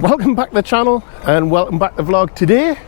Welcome back to the channel and welcome back to the vlog. Today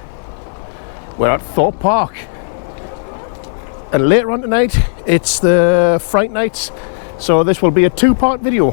we're at Thorpe Park and later on tonight it's the Fright Nights, so this will be a two-part video.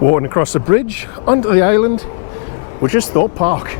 Walking across the bridge onto the island, which is Thorpe Park.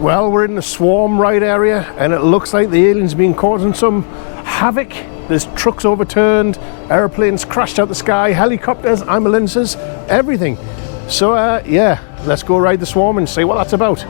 Well, we're in the swarm ride area and it looks like the aliens have been causing some havoc. There's trucks overturned, airplanes crashed out the sky, helicopters, ambulances, everything. So yeah, let's go ride the swarm and see what that's about.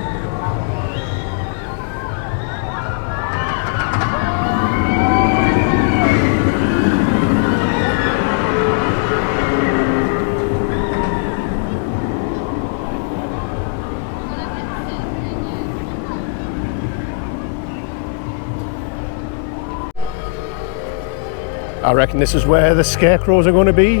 I reckon this is where the scarecrows are going to be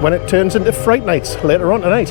when it turns into Fright Nights later on tonight.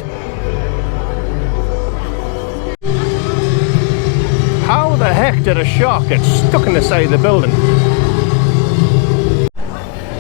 How the heck did a shark get stuck in the side of the building?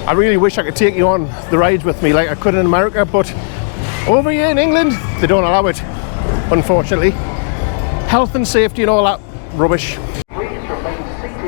I really wish I could take you on the rides with me like I could in America, but over here in England they don't allow it, unfortunately. Health and safety and all that rubbish.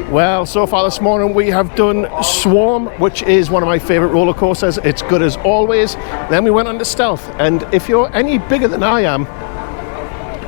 Well, so far this morning we have done Swarm, which is one of my favourite roller coasters. It's good as always. Then we went on to Stealth, and if you're any bigger than I am,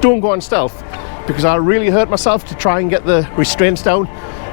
don't go on Stealth, because I really hurt myself to try and get the restraints down,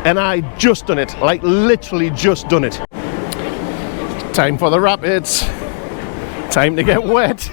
and I just done it, like literally just done it. Time for the rapids. Time to get wet.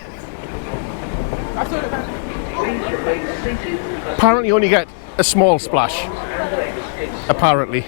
Apparently you only get a small splash. Apparently.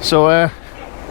So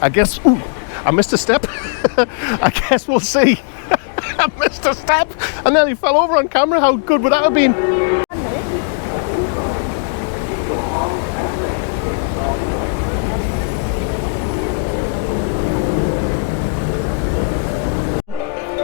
I guess, ooh, I missed a step. I guess we'll see. I missed a step and then he fell over on camera. How good would that have been?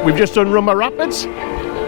We've just done Rumba Rapids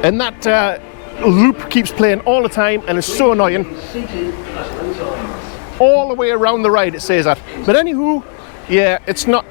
and that loop keeps playing all the time and it's so annoying. All the way around the ride it says that. But anywho, yeah, it's not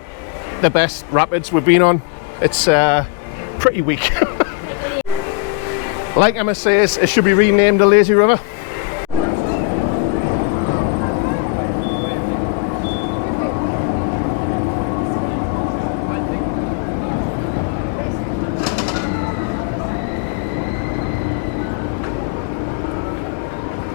the best rapids we've been on. It's pretty weak. Like Emma says, it should be renamed the Lazy River.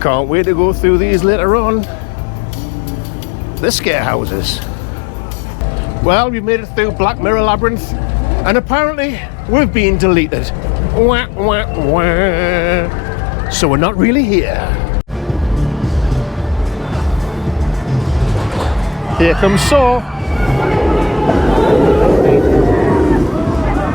Can't wait to go through these later on. The scare houses. Well, we've made it through Black Mirror Labyrinth and apparently we've been deleted. Wah, wah, wah. So we're not really here. Here comes Saw.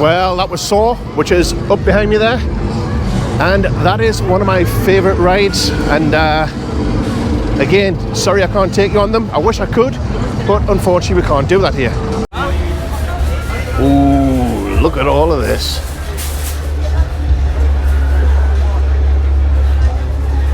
Well, that was Saw, which is up behind me there, and that is one of my favourite rides, and Again, sorry I can't take you on them. I wish I could, but unfortunately we can't do that here. Ooh, look at all of this.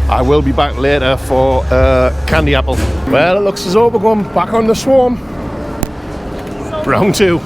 I will be back later for candy apple. Well, it looks as though we're going back on the swarm. Round 2.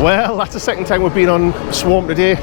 Well, that's the second time we've been on Swarm today.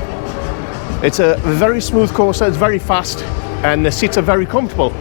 It's a very smooth coaster, it's very fast, and the seats are very comfortable.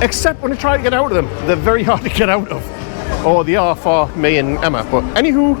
Except when I try to get out of them. They're very hard to get out of. Or they are for me and Emma. But anywho,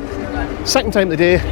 second time today.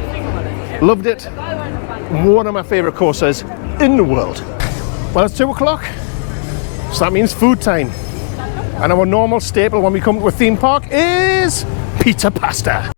Loved it. One of my favourite coasters in the world. Well, it's 2 o'clock. So that means food time. And our normal staple when we come to a theme park is pizza pasta.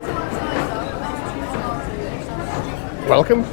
Welcome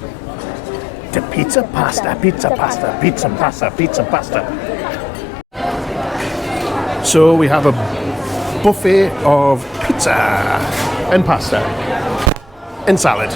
to pizza pasta, pizza pasta, pizza pasta, pizza pasta. So we have a buffet of pizza and pasta and salad.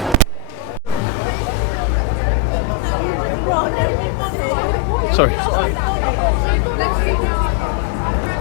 Sorry.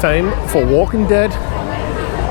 Time for Walking Dead,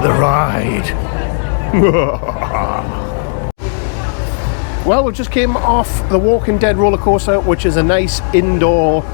the ride. Well, we just came off the Walking Dead roller coaster, which is a nice indoor.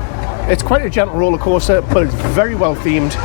It's quite a gentle roller coaster, but it's very well themed.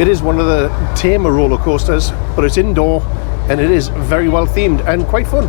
It is one of the tamer roller coasters, but it's indoor and it is very well themed and quite fun.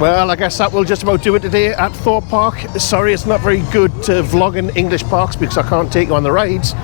Well, I guess that will just about do it today at Thorpe Park. Sorry, it's not very good to vlog in English parks because I can't take you on the rides.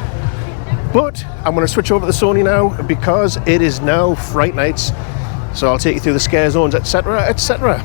But I'm going to switch over to Sony now because it is now Fright Nights. So I'll take you through the scare zones, etc, etc.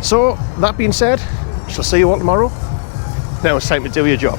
So, that being said, shall see you all tomorrow. Now it's time to do your job.